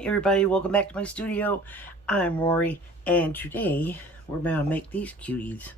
Hey everybody, welcome back to my studio. I'm Rory, and today we're gonna make these cuties,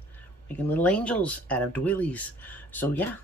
making little angels out of doilies. So yeah,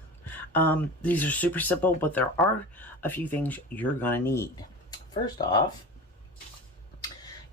these are super simple, but there are a few things you're gonna need. First off,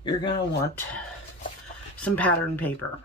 you're gonna want some pattern paper,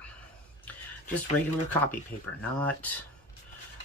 just regular copy paper, not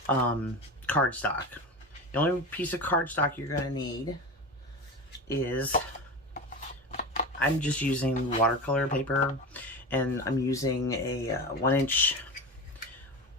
cardstock. The only piece of cardstock you're gonna need is, I'm just using watercolor paper, and I'm using a 1-inch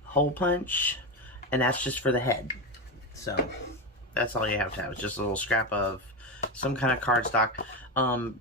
hole punch, and that's just for the head. So that's all you have to have. It's just a little scrap of some kind of cardstock. I'm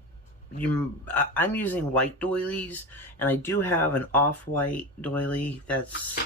using white doilies, and I do have an off-white doily that's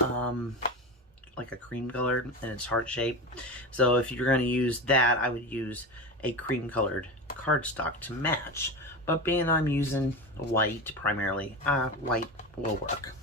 like a cream colored, and it's heart shaped. So if you're going to use that, I would use a cream colored cardstock to match. But being I'm using white primarily, white will work.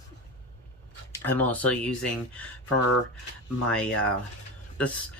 I'm also using for my this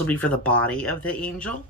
will be for the body of the angel.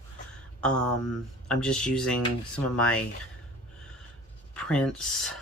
I'm just using some of my prints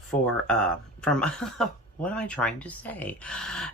for from what am I trying to say?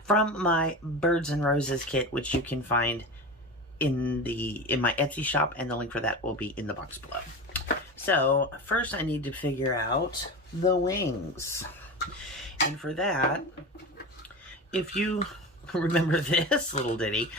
From my Birds and Roses kit, which you can find in my Etsy shop, and the link for that will be in the box below. So first I need to figure out the wings. And for that, if you remember this little ditty,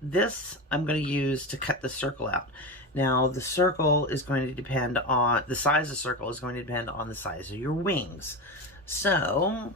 this I'm going to use to cut the circle out. Now the circle is going to depend on, the size of the circle is going to depend on the size of your wings. So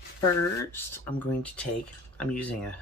first I'm going to take, I'm using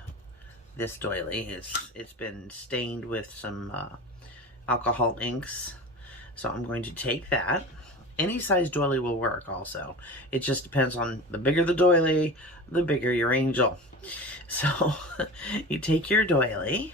this doily. It's been stained with some alcohol inks. So I'm going to take that. Any size doily will work also. It just depends on, the bigger the doily, the bigger your angel. So you take your doily,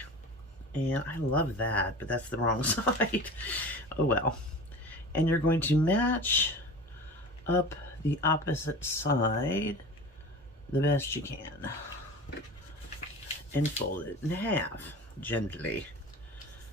and I love that, but that's the wrong side. Oh well. And you're going to match up the opposite side the best you can. And fold it in half. Gently.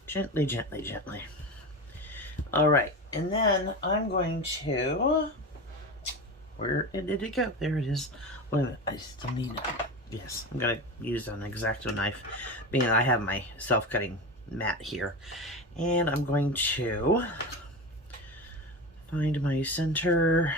Gently, gently, gently. Alright, and then I'm going to, where did it go? There it is. Wait a minute, I still need it. Yes, I'm going to use an X-Acto knife, being I have my self-cutting mat here. And I'm going to find my center.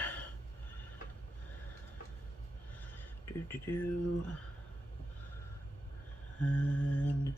And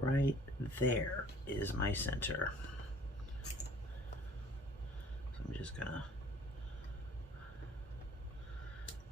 right there is my center. So I'm just gonna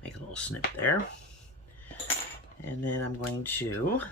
make a little snip there. And then I'm going to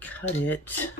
cut it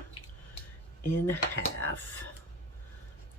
in half,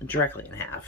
directly in half,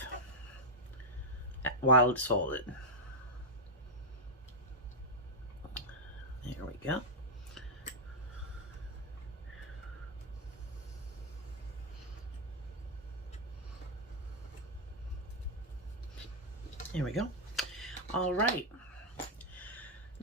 while it's folded. There we go. There we go. All right.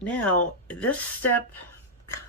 Now, this step,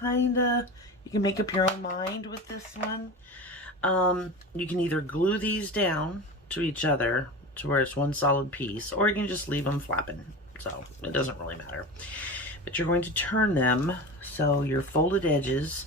kinda, you can make up your own mind with this one. You can either glue these down to each other to where it's one solid piece, or you can just leave them flapping. So, it doesn't really matter. But you're going to turn them so your folded edges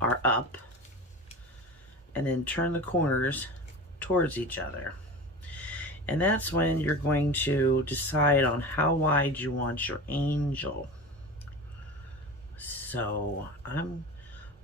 are up, and then turn the corners towards each other. And that's when you're going to decide on how wide you want your angel. So I'm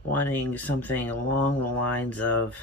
wanting something along the lines of,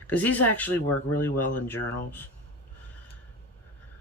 because these actually work really well in journals.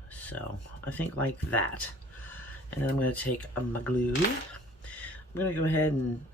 So I think like that. And then I'm going to take my glue. I'm going to go ahead and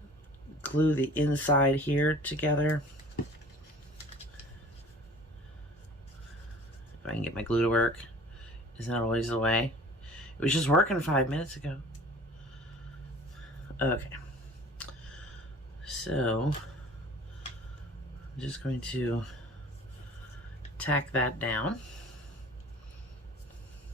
glue the inside here together. If I can get my glue to work. Isn't that always the way? It was just working 5 minutes ago. Okay. So, I'm just going to tack that down.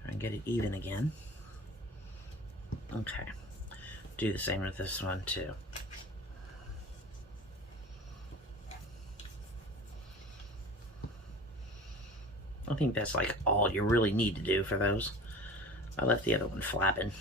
Try and get it even again. Okay. Do the same with this one too. I think that's like all you really need to do for those. I left the other one flapping.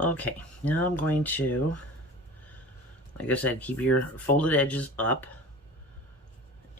Okay, now I'm going to, like I said, keep your folded edges up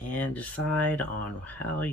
and decide on how wide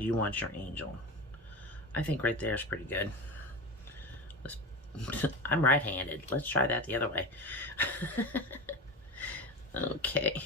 you want your angel. I think right there is pretty good. I'm right-handed. Let's try that the other way. Okay.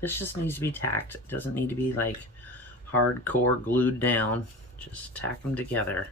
This just needs to be tacked. It doesn't need to be like hardcore glued down. Just tack them together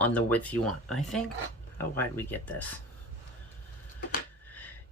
on the width you want. I think, how wide we get this?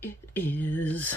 It is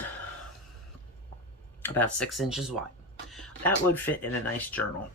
about 6 inches wide. That would fit in a nice journal.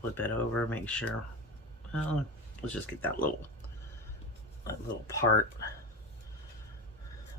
Flip it over, make sure. Well, let's just get that little part,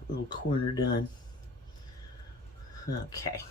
little corner done. Okay.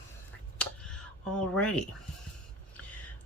Alrighty.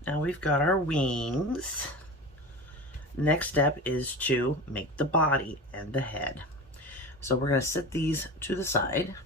Now we've got our wings. Next step is to make the body and the head. So we're going to set these to the side.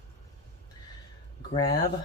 Grab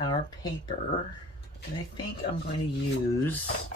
our paper, and I think I'm going to use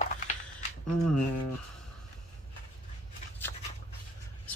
this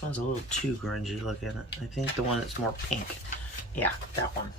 one's a little too grungy looking. I think the one that's more pink. Yeah, that one.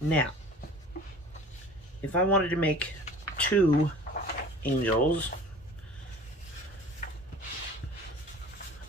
Now, if I wanted to make 2 angels,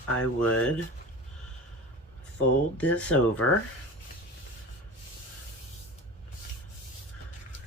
I would fold this over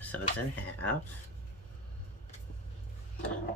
so it's in half.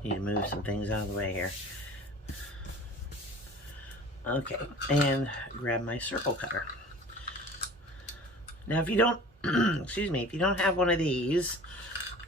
Need to move some things out of the way here. Okay, and grab my circle cutter. Now if you don't, excuse me, if you don't have one of these,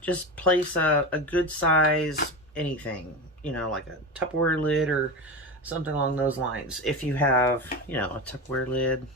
just place a good size anything, you know, like a Tupperware lid or something along those lines. If you have, you know, a Tupperware lid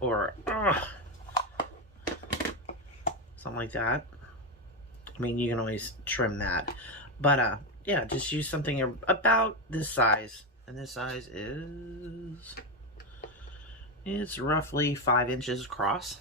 or something like that. I mean, you can always trim that. But yeah, just use something about this size. And this size it's roughly 5 inches across.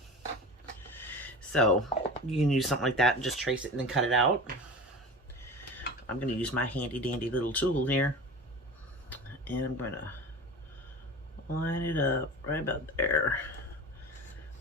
So you can use something like that and just trace it and then cut it out. I'm going to use my handy dandy little tool here. And I'm going to line it up right about there.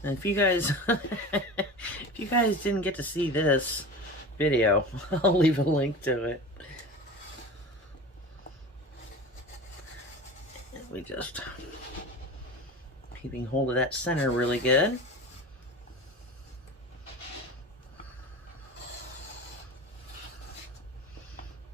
And if you guys if you guys didn't get to see this video, I'll leave a link to it. And we just keeping hold of that center really good.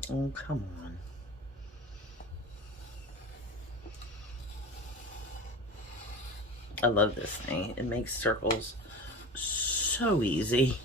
Oh, come on. I love this thing. It makes circles so easy.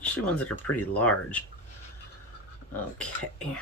Especially ones that are pretty large. Okay.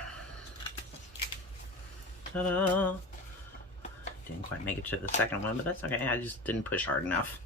Ta-da! Didn't quite make it to the second one, but that's okay. I just didn't push hard enough.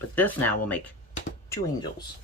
But this now will make 2 angels.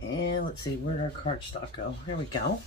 And let's see, where'd our cardstock go? Here we go.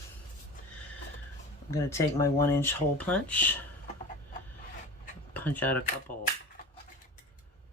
I'm going to take my 1-inch hole punch, punch out a couple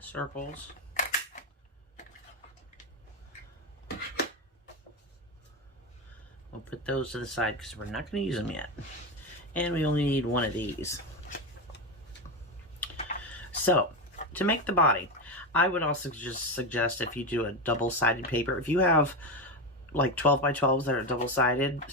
circles. We'll put those to the side because we're not going to use them yet. And we only need 1 of these. So, to make the body, I would also just suggest if you do a double-sided paper, if you have like 12 by 12s that are double-sided,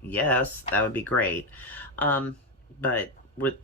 yes, that would be great. But with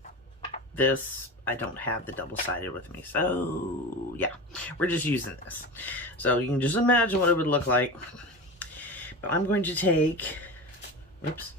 this, I don't have the double-sided with me. So, yeah, we're just using this. So you can just imagine what it would look like. But I'm going to take, whoops,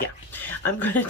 yeah. I'm going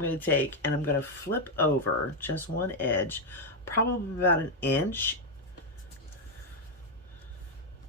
to take and I'm going to flip over just one edge, probably about 1 inch,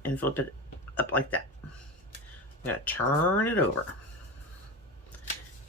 and flip it up like that. I'm going to turn it over,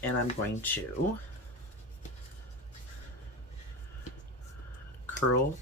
and I'm going to curl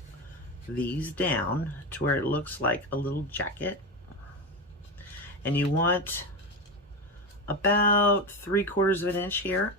these down to where it looks like a little jacket. And you want about 3/4 of an inch here.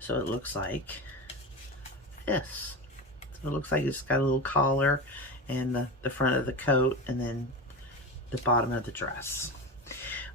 So it looks like this. So it looks like it's got a little collar and the front of the coat and then the bottom of the dress.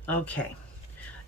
Okay,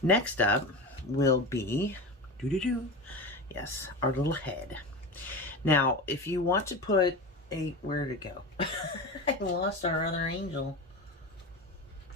next up will be, yes, our little head. Now, if you want to put a, where'd it go? I lost our other angel.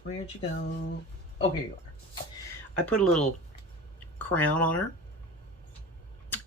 Where'd you go? Oh, here you are. I put a little crown on her.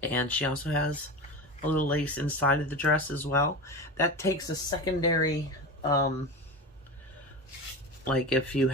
And she also has a little lace inside of the dress as well. That takes a secondary, like if you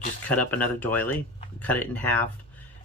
just cut up another doily, cut it in half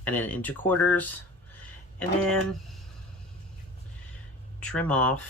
and then into quarters, and then trim off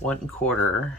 1/4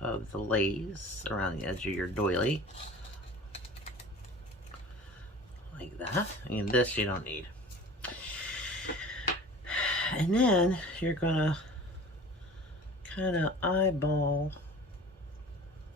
of the lace around the edge of your doily. Like that. And this you don't need. And then you're gonna kind of eyeball.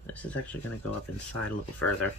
This is actually gonna go up inside a little further.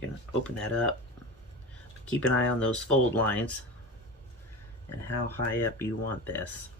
You're gonna open that up. Keep an eye on those fold lines and how high up you want this.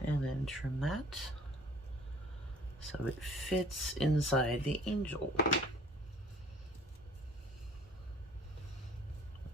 And then trim that so it fits inside the angel.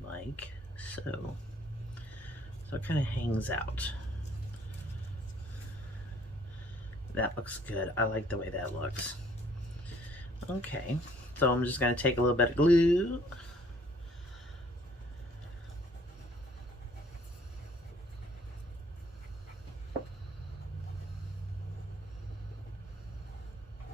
Like so. So it kind of hangs out. That looks good. I like the way that looks. Okay, so I'm just going to take a little bit of glue.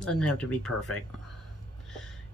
Doesn't have to be perfect.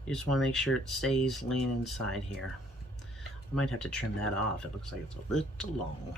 You just want to make sure it stays lean inside here. I might have to trim that off. It looks like it's a little long.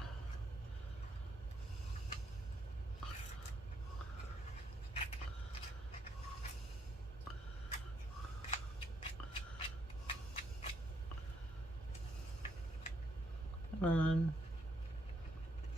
Come on.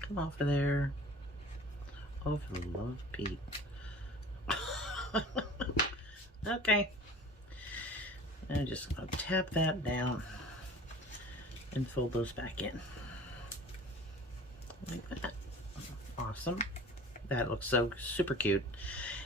Come off of there. Oh, for the love of Pete. Okay. I'm just going to tap that down and fold those back in. Like that. Awesome. That looks so super cute.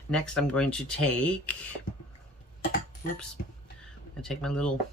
Next, I'm going to take, whoops, I'm going to take my little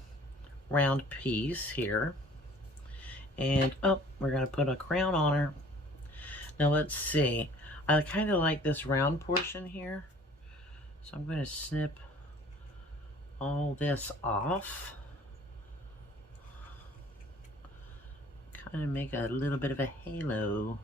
round piece here. And, oh, we're going to put a crown on her. Now, let's see. I kind of like this round portion here. So I'm going to snip all this off. Kind of make a little bit of a halo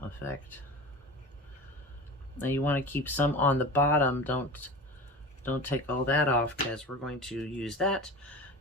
effect. Now you want to keep some on the bottom. Don't take all that off because we're going to use that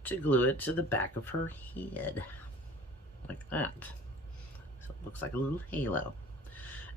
to glue it to the back of her head. Like that. So it looks like a little halo.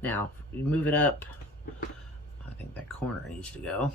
Now, you move it up. I think that corner needs to go.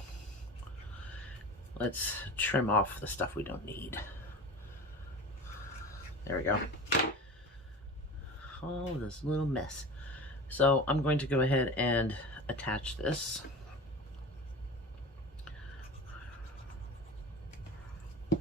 Let's trim off the stuff we don't need. There we go. Oh, this little mess. So I'm going to go ahead and attach this. To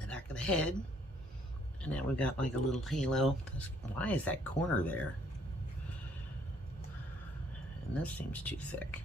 the back of the head. And now we've got like a little halo. Why is that corner there? And this seems too thick.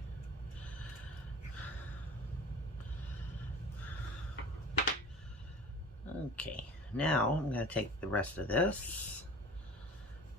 Okay, now I'm going to take the rest of this,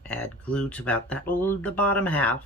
add glue to about that the bottom half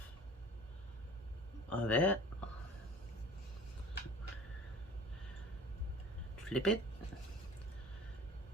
of it, flip it,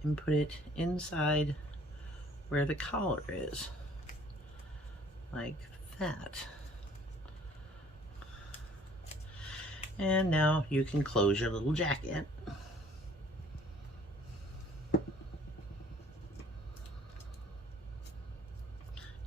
and put it inside where the collar is, like that. And now you can close your little jacket.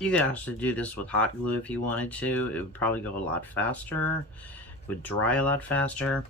You could actually do this with hot glue if you wanted to. It would probably go a lot faster. It would dry a lot faster.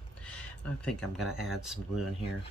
I think I'm gonna add some glue in here.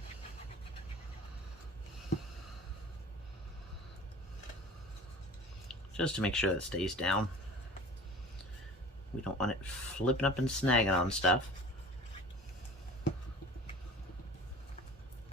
Just to make sure that it stays down. We don't want it flipping up and snagging on stuff.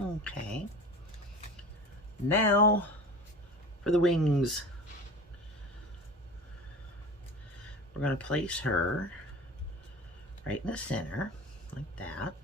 Okay. Now for the wings. We're going to place her right in the center, like that.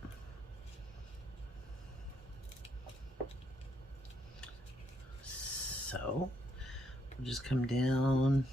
So, we'll just come down.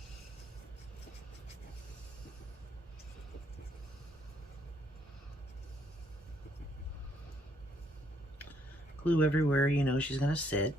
Glue everywhere you know she's going to sit.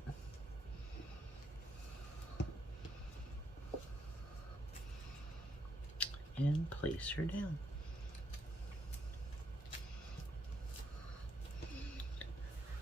And place her down.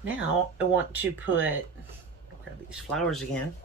Now I want to put, I'll grab these flowers again.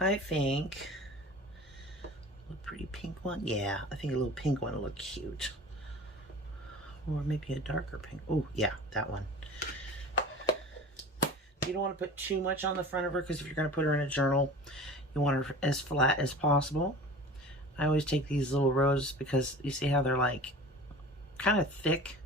I think a pretty pink one. Yeah, I think a little pink one will look cute. Or maybe a darker pink. Oh yeah, that one. You don't want to put too much on the front of her because if you're going to put her in a journal, you want her as flat as possible. I always take these little rows because you see how they're like kind of thick.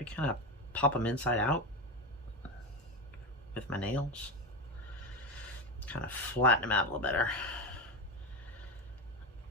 I kind of pop them inside out with my nails. Kind of flatten them out a little better.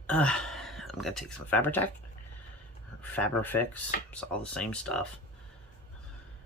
I'm going to take some Fabri-Tac, or Fabri-Fix, it's all the same stuff.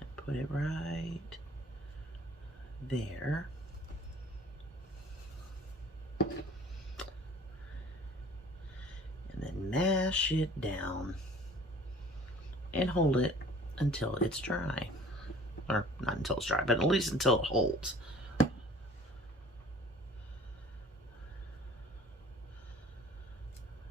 And put it right there. And then mash it down and hold it until it's dry. Or not until it's dry, but at least until it holds.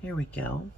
Here we go.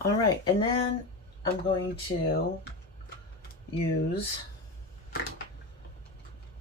All right, and then I'm going to use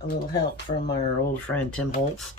a little help from our old friend Tim Holtz.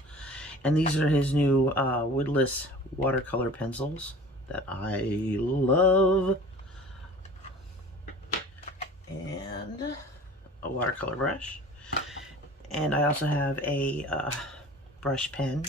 And these are his new woodless watercolor pencils that I love. And a watercolor brush. And I also have a brush pen.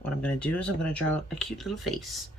What I'm going to do is I'm going to draw a cute little face.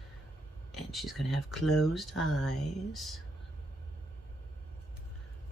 And she's going to have closed eyes.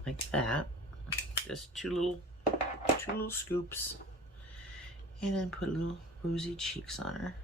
Like that. Just two little scoops. And then put little rosy cheeks on her.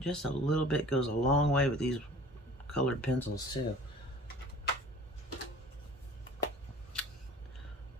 Just a little bit goes a long way with these colored pencils too.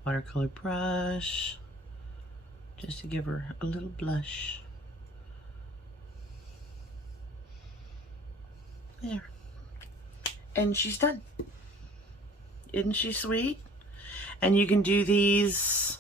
Watercolor brush. Just to give her a little blush. There. And she's done. Isn't she sweet? And you can do these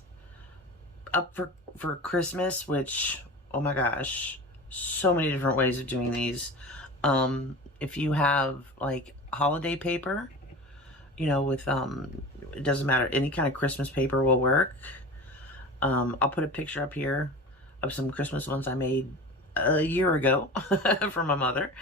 up for Christmas, which, oh my gosh, so many different ways of doing these. If you have like holiday paper, you know, with it doesn't matter, any kind of Christmas paper will work. I'll put a picture up here of some Christmas ones I made a year ago for my mother.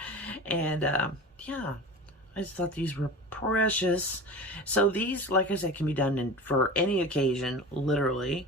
And yeah, I just thought these were precious. So these, like I said, can be done for any occasion, literally.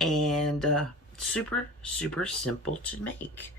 And super, super simple to make.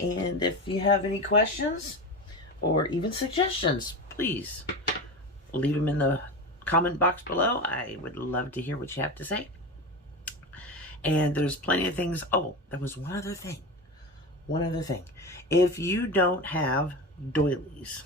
And if you have any questions or even suggestions, please leave them in the comment box below. I would love to hear what you have to say. And there's plenty of things. Oh, there was one other thing. One other thing. If you don't have doilies,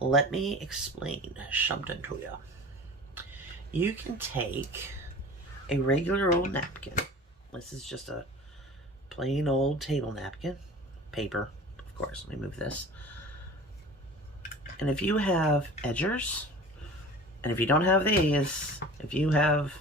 let me explain something to you. You can take a regular old napkin. This is just a plain old table napkin. Paper, of course. Let me move this. And if you have edgers, and if you don't have these, if you have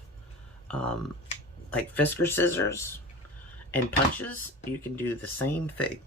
like Fisker scissors and punches, you can do the same thing.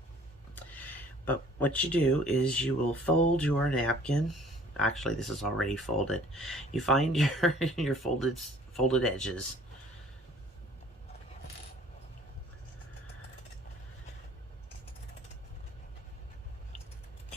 But what you do is you will fold your napkin Actually, this is already folded. You find your your folded edges.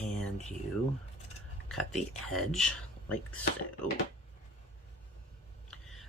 And you cut the edge like so.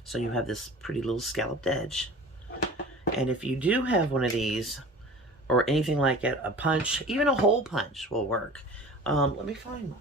So you have this pretty little scalloped edge. And if you do have one of these, or anything like it, a punch, even a hole punch will work. Let me find mine.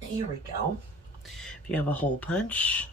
Here we go. If you have a hole punch,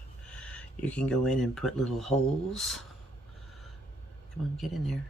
you can go in and put little holes. Come on, get in there.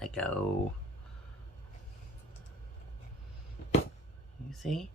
I go. You see?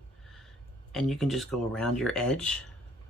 And you can just go around your edge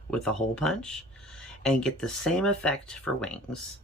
with a hole punch and get the same effect for wings.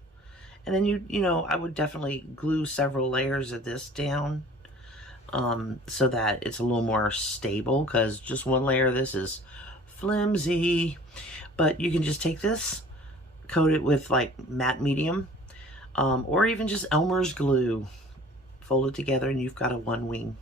And then you know, I would definitely glue several layers of this down so that it's a little more stable, because just one layer of this is flimsy. But you can just take this, coat it with like matte medium, or even just Elmer's glue, fold it together, and you've got a one wing.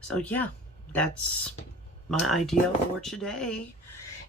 So yeah, that's my idea for today.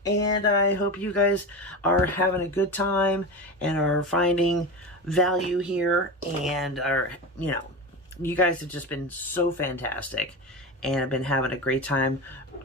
And I hope you guys are having a good time and are finding value here, and are, you know, you guys have just been so fantastic, and I've been having a great time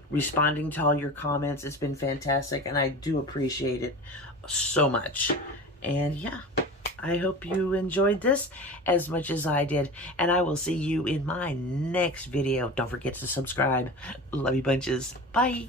responding to all your comments. It's been fantastic, and I do appreciate it so much. And yeah, I hope you enjoyed this as much as I did, and I will see you in my next video. Don't forget to subscribe. Love you bunches. Bye.